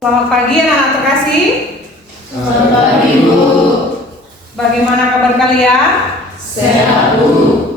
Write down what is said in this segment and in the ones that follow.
Selamat pagi anak-anak terkasih. Selamat pagi Bu. Bagaimana kabar kalian? Sehat Bu.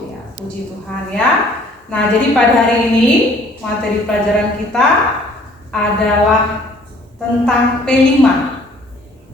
Ya, puji Tuhan ya. Nah, jadi pada hari ini materi pelajaran kita adalah tentang P5.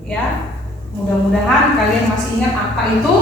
Ya. Mudah-mudahan kalian masih ingat apa itu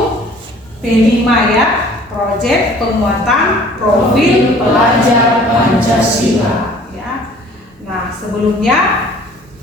P5 ya. Proyek penguatan profil pelajar Pancasila ya. Nah, sebelumnya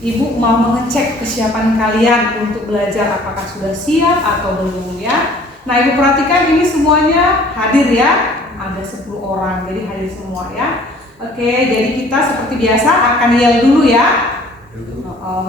Ibu mau mengecek kesiapan kalian untuk belajar apakah sudah siap atau belum ya. Nah, Ibu perhatikan ini semuanya hadir ya. Ada 10 orang, jadi hadir semua ya. Oke, jadi kita seperti biasa akan yel dulu ya.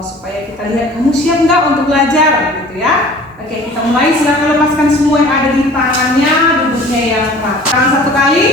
Supaya kita lihat kamu siap nggak untuk belajar gitu ya. Oke, kita mulai. Silakan lepaskan semua yang ada di tangannya, duduknya yang rapat. Tangan 1 kali,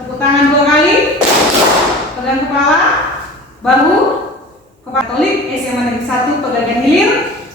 tepuk tangan 2 kali, pegang kepala, bahu, kepala Katolik, SMA Negeri 1, pegangan hilir.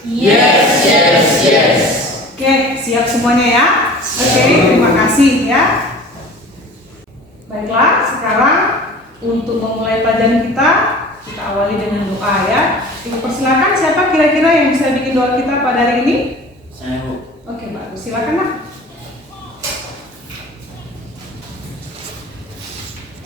Yes. Oke, siap semuanya ya. Oke, terima kasih ya. Baiklah, sekarang untuk memulai pelajaran kita awali dengan doa ya. Ibu persilakan, siapa kira-kira yang bisa bikin doa kita pada hari ini? Saya Bu. Oke, bagus. Silakan Nak.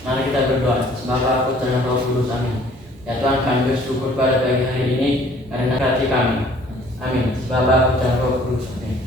Mari kita berdoa. Semoga aku dan Roh Kudus. Amin. Ya Tuhan, kami bersyukur pada pagi hari ini karena hati kami. Amin. Sebab aku dan Roh Kudus. Amin.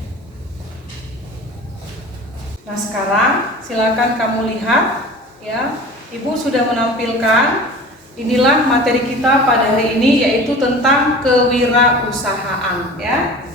Nah, sekarang silakan kamu lihat ya. Ibu sudah menampilkan inilah materi kita pada hari ini, yaitu tentang kewirausahaan ya.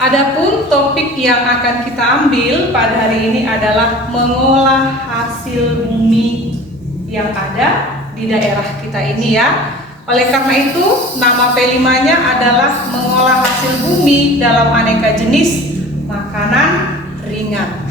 Adapun topik yang akan kita ambil pada hari ini adalah mengolah hasil bumi yang ada di daerah kita ini ya. Oleh karena itu, nama P5-nya adalah mengolah hasil bumi dalam aneka jenis makanan ringan.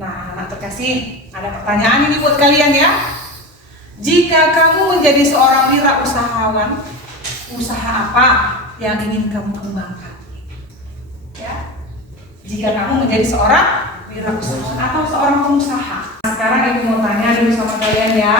Nah, anak terkasih, ada pertanyaan ini buat kalian ya. Jika kamu menjadi seorang wirausahawan, usaha apa yang ingin kamu kembangkan? Ya. Jika kamu menjadi seorang wirausahawan atau seorang pengusaha. Sekarang Ibu mau tanya dulu sama kalian ya.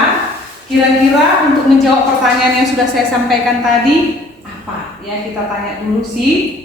Kira-kira untuk menjawab pertanyaan yang sudah saya sampaikan tadi, apa? Ya, kita tanya dulu si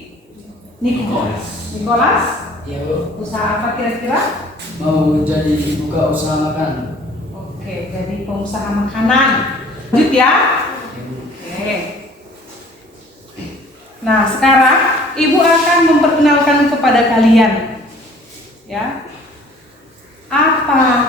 Nicholas. Iya Bu. Usaha apa kira-kira? Mau jadi buka usaha makan. Oke, jadi pengusaha makanan. Lanjut ya. Oke. Nah, sekarang Ibu akan memperkenalkan kepada kalian ya.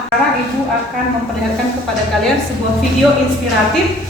Sekarang Ibu akan memperlihatkan kepada kalian sebuah video inspiratif.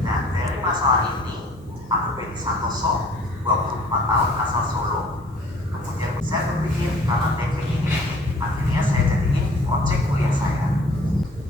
Nah, dari masalah ini, aku Benny Santoso, 24 tahun asal Solo. Kemudian saya berpikir karena tempe ini, akhirnya saya jadiin project kuliah saya.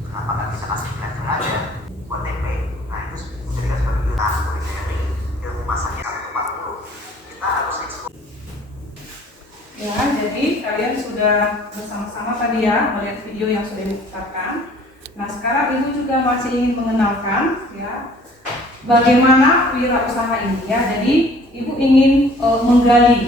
Kenapa nggak bisa kasih belajar aja buat tempe? Nah, itu menjadikan sebagai ilmu kulineri, ilmu masaknya 140. Kita harus eksplor. Ya, jadi kalian sudah bersama-sama tadi ya melihat video yang sudah diputarkan. Nah, sekarang Ibu juga masih ingin mengenalkan ya bagaimana wirausaha ini ya. Jadi Ibu ingin menggali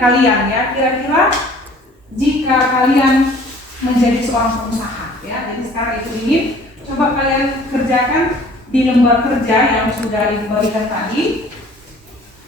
kalian ya, kira-kira jika kalian menjadi seorang pengusaha ya. Jadi sekarang Ibu ingin coba kalian kerjakan di lembar kerja yang sudah Ibu bagikan tadi.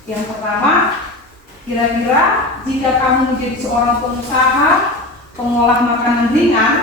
Yang pertama, kira-kira jika kamu menjadi seorang pengusaha pengolah makanan ringan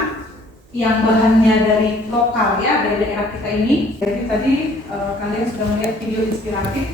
yang bahannya dari lokal ya, dari daerah kita ini. Jadi tadi kalian sudah melihat video inspiratif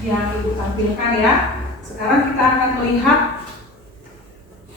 yang Ibu tampilkan ya. Sekarang kita akan melihat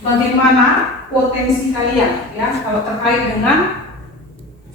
bagaimana potensi kalian ya kalau terkait dengan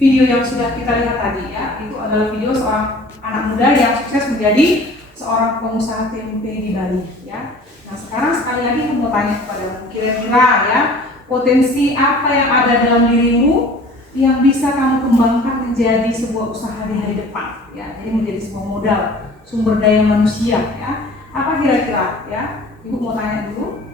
video yang sudah kita lihat tadi ya. Itu adalah video seorang anak muda yang sukses menjadi seorang pengusaha tempe di Bali ya. Nah, sekarang sekali lagi aku mau tanya kepada kira-kira ya, potensi apa yang ada dalam dirimu yang bisa kamu kembangkan menjadi sebuah usaha di hari depan ya. Jadi menjadi sebuah modal sumber daya manusia ya. Apa kira-kira ya? Ibu mau tanya dulu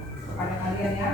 kepada kalian ya.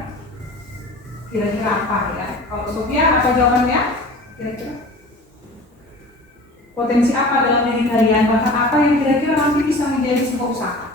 Kira-kira apa ya? Kalau Sofia apa jawabannya? Kira-kira potensi apa dalam diri kalian? Bahkan apa yang kira-kira nanti bisa menjadi sebuah usaha?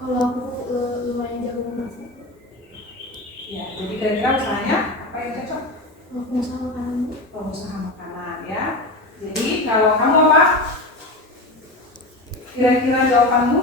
Kalau aku lumayan jago memasak. Ya, jadi kira-kira usahanya apa yang cocok? Pengusaha makanan. Pengusaha makanan ya. Jadi kalau kamu apa? Kira-kira jawabanmu?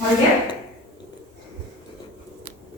Mau lihat?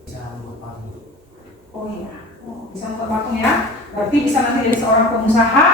Bisa membuat patung. Oh iya, bisa membuat patung ya. Berarti bisa nanti jadi seorang pengusaha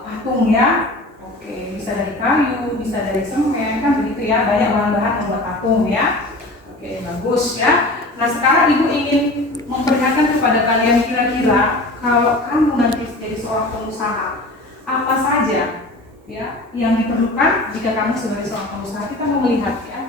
patung ya. Oke, bisa dari kayu, bisa dari semen, kan begitu ya. Banyak bahan-bahan membuat patung ya. Oke, bagus ya. Nah sekarang ibu ingin memperlihatkan kepada kalian kira-kira kalau kamu nanti jadi seorang pengusaha, apa saja ya yang diperlukan jika kamu sebagai seorang pengusaha. Kita mau melihat ya.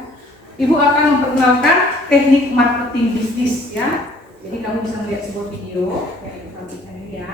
Ibu akan memperkenalkan teknik marketing bisnis ya. Jadi kamu bisa melihat sebuah video yang ibu tampilkan ini ya.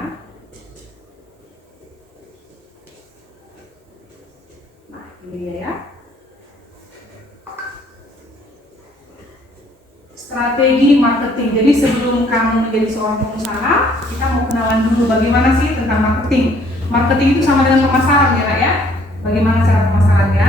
Nah ini dia ya. Strategi marketing. Jadi sebelum kamu menjadi seorang pengusaha, kita mau kenalan dulu bagaimana sih tentang marketing. Marketing itu sama dengan pemasaran ya, Nak ya. Bagaimana cara pemasarannya?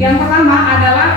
Yang pertama adalah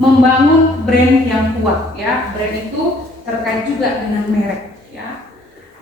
membangun brand yang kuat ya. Brand itu terkait juga dengan merek ya.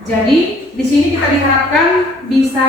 Jadi di sini kita diharapkan bisa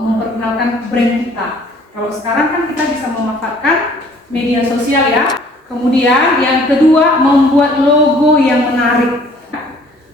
memperkenalkan brand kita. Kalau sekarang kan kita bisa memanfaatkan media sosial ya. Kemudian yang kedua membuat logo yang menarik.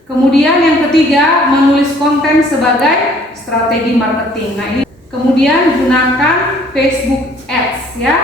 Kemudian yang ketiga menulis konten sebagai strategi marketing. Nah ini kemudian gunakan Facebook Ads ya.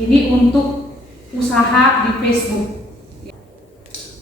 Ini untuk usaha di Facebook.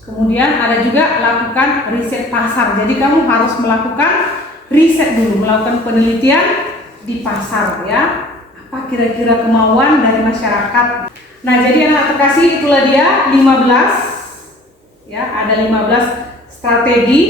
Kemudian ada juga lakukan riset pasar. Jadi kamu harus melakukan riset dulu, melakukan penelitian di pasar ya. Apa kira-kira kemauan dari masyarakat. Nah, jadi anak terkasih itulah dia 15 ya, ada 15 strategi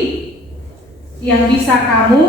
yang bisa kamu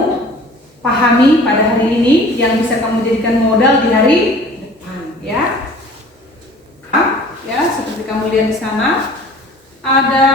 pahami pada hari ini, yang bisa kamu jadikan modal di hari depan ya. Ya, seperti kamu lihat di sana ada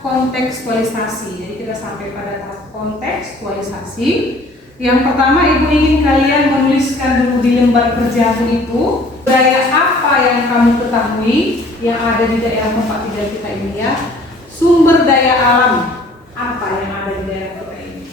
kontekstualisasi. Jadi kita sampai pada tahap kontekstualisasi. Yang pertama, ibu ingin kalian menuliskan dulu di lembar kerjamu itu budaya apa yang kamu ketahui yang ada di daerah tempat tinggal kita ini ya. Sumber daya alam apa yang ada di daerah kita ini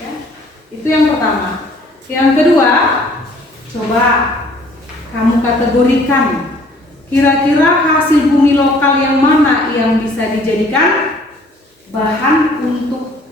ya. Itu yang pertama. Yang kedua, coba kamu kategorikan kira-kira hasil bumi lokal yang mana yang bisa dijadikan bahan untuk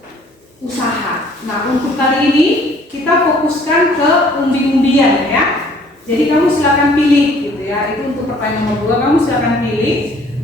usaha. Nah, untuk kali ini kita fokuskan ke umbi-umbian ya. Jadi kamu silakan pilih gitu ya. Itu untuk pertanyaan nomor 2, kamu silakan pilih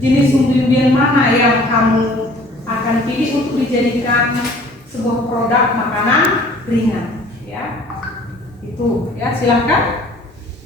jenis umbi-umbian mana yang kamu akan pilih untuk dijadikan sebuah produk makanan ringan ya. Itu ya, silakan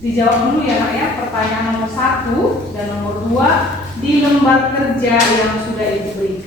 dijawab dulu ya Pak ya. Pertanyaan nomor 1 dan nomor 2 di lembar kerja yang sudah Ibu beri.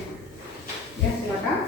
Ya, silakan.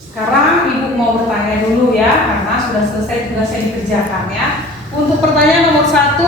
Sekarang Ibu mau bertanya dulu ya, karena sudah selesai tugas yang dikerjakan ya. Untuk pertanyaan nomor 1,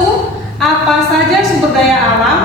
apa saja sumber daya alam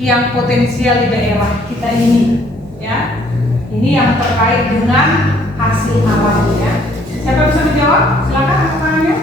yang potensial di daerah kita ini? Ya, ini yang terkait dengan hasil alam ya. Siapa bisa menjawab? Silakan pertanyaannya.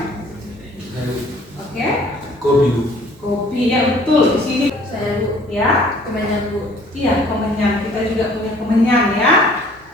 Oke. Kopi Bu. Kopi ya, betul. Di sini Saya Bu, ya. Kemenyan Bu. Iya, kemenyan. Kita juga punya kemenyan ya.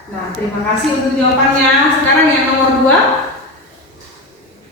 Nah, terima kasih untuk jawabannya. Sekarang yang nomor 2,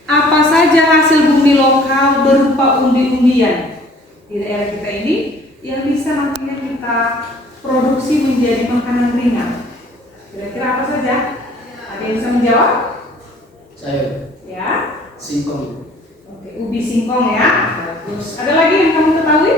apa saja hasil bumi lokal berupa umbi-umbian di daerah kita ini yang bisa nantinya kita produksi menjadi makanan ringan? Kira-kira apa saja? Ada yang bisa menjawab? Saya Ya. singkong. Oke, ubi singkong ya. Bagus. Ada lagi yang kamu ketahui?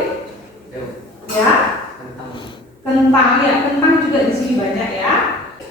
Ya. Kentang ya, kentang juga di sini banyak ya.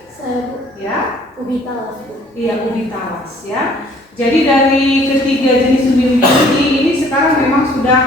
Saya Bu, Ya. ubi talas Bu. Iya, ubi talas ya. Jadi dari ketiga jenis umbi-umbian ini sekarang memang sudah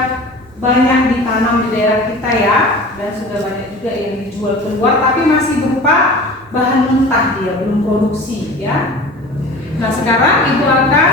banyak ditanam di daerah kita ya, dan sudah banyak juga yang dijual keluar, tapi masih berupa bahan mentah dia, belum produksi ya. Nah sekarang Ibu akan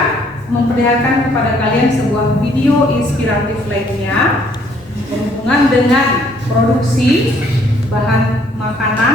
memperlihatkan kepada kalian sebuah video inspiratif lainnya berhubungan dengan produksi bahan makanan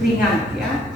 ringan ya.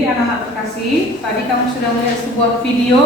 Jadi anak-anak terkasih, tadi kamu sudah melihat sebuah video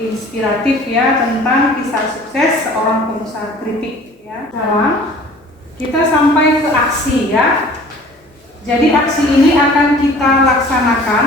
inspiratif ya tentang kisah sukses seorang pengusaha kritik ya. Sekarang kita sampai ke aksi ya. Jadi aksi ini akan kita laksanakan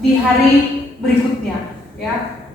di hari berikutnya ya.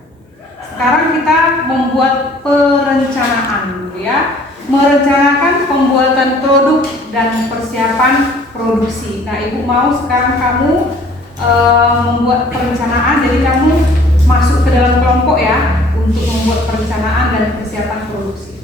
Sekarang kita membuat perencanaan ya. Merencanakan pembuatan produk dan persiapan produksi. Nah, Ibu mau sekarang kamu membuat perencanaan, jadi kamu masuk ke dalam kelompok ya untuk membuat perencanaan dan persiapan produksi.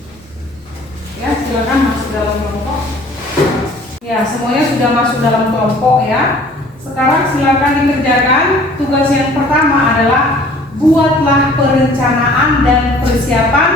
Ya, silakan masuk dalam kelompok. Ya, semuanya sudah masuk dalam kelompok ya. Sekarang silakan dikerjakan. Tugas yang pertama adalah buatlah perencanaan dan persiapan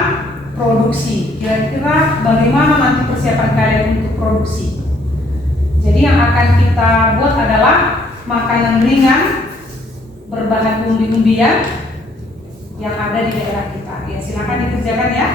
produksi. Kira-kira bagaimana nanti persiapan kalian untuk produksi? Jadi yang akan kita buat adalah makanan ringan berbahan umbi-umbian yang ada di daerah kita. Ya, silakan dikerjakan ya.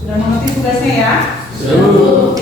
Sudah mengerti tugasnya ya? Sudah.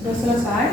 Sudah selesai?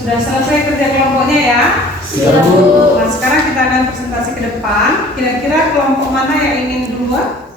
Sudah selesai kerja kelompoknya ya? Sudah, Bu. Nah, sekarang kita akan presentasi ke depan. Kira-kira kelompok mana yang ingin duluan?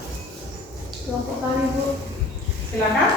Kelompok kami, Bu. Silakan.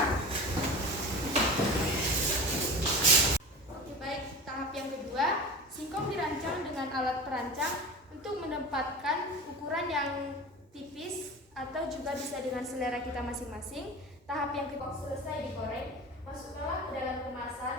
Oke, baik. Tahap yang kedua, singkong dirancang dengan alat perancang untuk menempatkan ukuran yang tipis atau juga bisa dengan selera kita masing-masing. Tahap yang kedua, selesai digoreng, masukkanlah ke dalam kemasan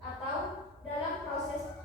atau dalam proses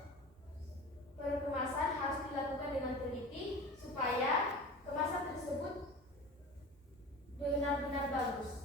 perkemasan harus dilakukan dengan teliti supaya kemasan tersebut benar-benar bagus.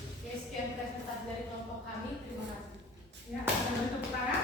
Oke, sekian presentasi dari kelompok kami. Terima kasih. Ya, ada tepuk tangan.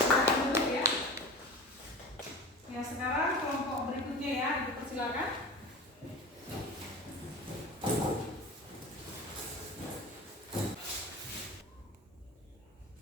Silakan duduk ya. Ya, sekarang kelompok berikutnya ya, dipersilakan.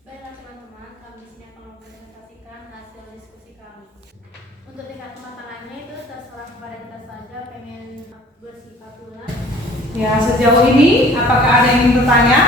Baiklah teman-teman, kami di sini akan mempresentasikan hasil diskusi kami. Untuk tingkat kematangannya itu terserah kepada kita saja, pengen bersifat tulang. Ya, sejauh ini apakah ada yang ingin bertanya?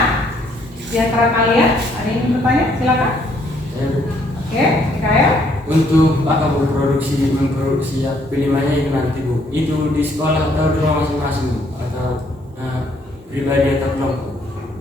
Di antara kalian, ada yang ingin bertanya? Silakan. Saya, Bu. Oke, Mikael. Untuk apa Bu memproduksi P5-nya itu nanti Bu? Itu di sekolah atau di rumah masing-masing Bu? Atau pribadi atau kelompok?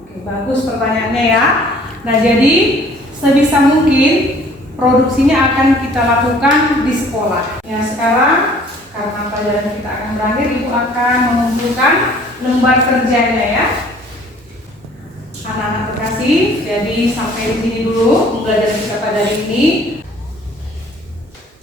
Oke, bagus pertanyaannya ya. Nah, jadi sebisa mungkin produksinya akan kita lakukan di sekolah. Ya, sekarang karena pelajaran kita akan berakhir, Ibu akan mengumpulkan lembar kerjanya ya. Anak-anak terkasih, jadi sampai di sini dulu pembelajaran kita pada hari ini.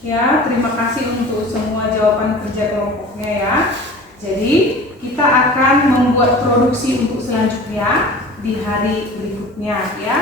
Ya, terima kasih untuk semua jawaban kerja kelompoknya ya. Jadi kita akan membuat produksi untuk selanjutnya di hari berikutnya ya.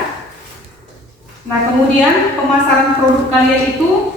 Nah, kemudian pemasaran produk kalian itu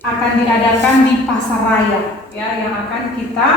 akan diadakan di pasar raya ya, yang akan kita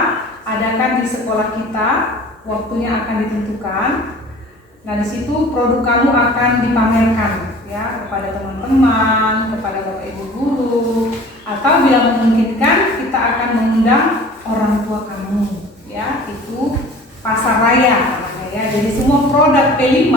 adakan di sekolah kita. Waktunya akan ditentukan. Nah, di situ produk kamu akan dipamerkan ya kepada teman-teman, kepada Bapak Ibu guru, atau bila memungkinkan kita akan mengundang orang tua kamu ya. Itu pasar raya namanya ya. Jadi semua produk P5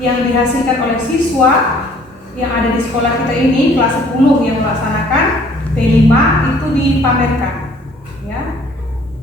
yang dihasilkan oleh siswa yang ada di sekolah kita ini kelas 10 yang melaksanakan P5 itu dipamerkan ya.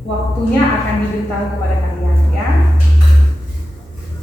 Waktunya akan diberitahu kepada kalian ya.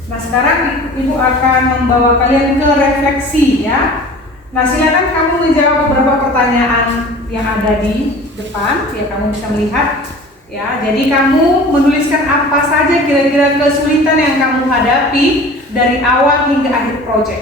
Nah, sekarang Ibu akan membawa kalian ke refleksi ya. Nah, silakan kamu menjawab beberapa pertanyaan yang ada di depan ya, kamu bisa melihat ya. Jadi kamu menuliskan apa saja kira-kira kesulitan yang kamu hadapi dari awal hingga akhir proyek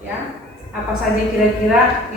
ya. Apa saja kira-kira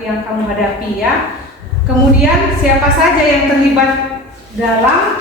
yang kamu hadapi ya. Kemudian siapa saja yang terlibat dalam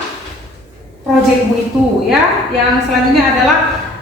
proyekmu itu ya. Yang selanjutnya adalah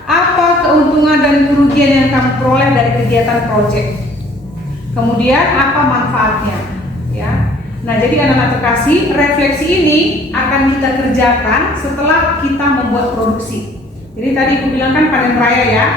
apa keuntungan dan kerugian yang kamu peroleh dari kegiatan proyek. Kemudian apa manfaatnya ya. Nah, jadi anak-anak terkasih, refleksi ini akan kita kerjakan setelah kita membuat produksi. Jadi tadi Ibu bilang kan panen raya ya.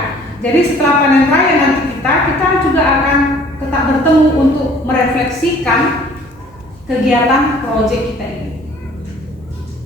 Jadi setelah panen raya nanti kita juga akan tetap bertemu untuk merefleksikan kegiatan proyek kita ini.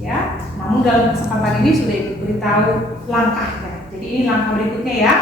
Ya, namun dalam kesempatan ini sudah Ibu beritahu langkahnya. Jadi ini langkah berikutnya ya.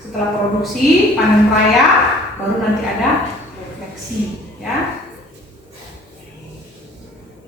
Setelah produksi, panen raya, baru nanti ada refleksi ya.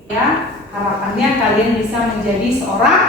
Ya, harapannya kalian bisa menjadi seorang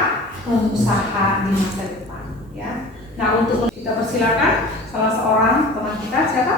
pengusaha di masa depan ya. Nah, untuk kita persilakan salah seorang teman kita, siapa?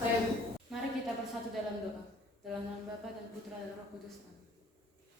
Saya Bu. Mari kita bersatu dalam doa. Dalam nama Bapa dan Putra dan Roh Kudus.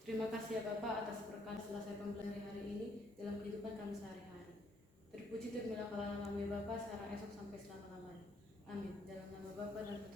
Terima kasih ya Bapak atas berkat selesai pembelajaran hari ini dalam kehidupan kami sehari-hari. Terpuji termilah kami Bapak sekarang esok sampai selama-lamanya. Amin. Dalam nama Bapa dan Putra